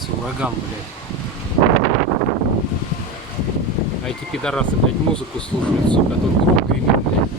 начинается ураган, блядь. А эти пидорасы, блядь, музыку слушают, сука, тут гром гремит, блядь.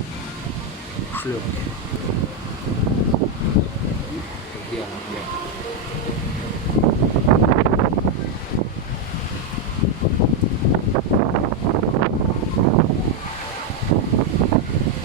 Шлёп. Где она, блядь?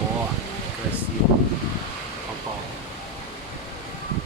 О, красиво. Попал.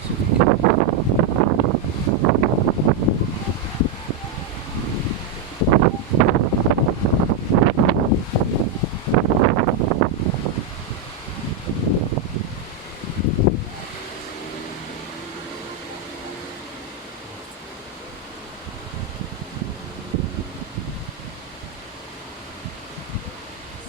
Всё-таки.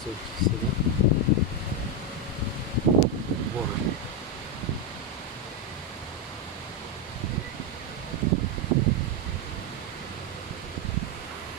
Сочи.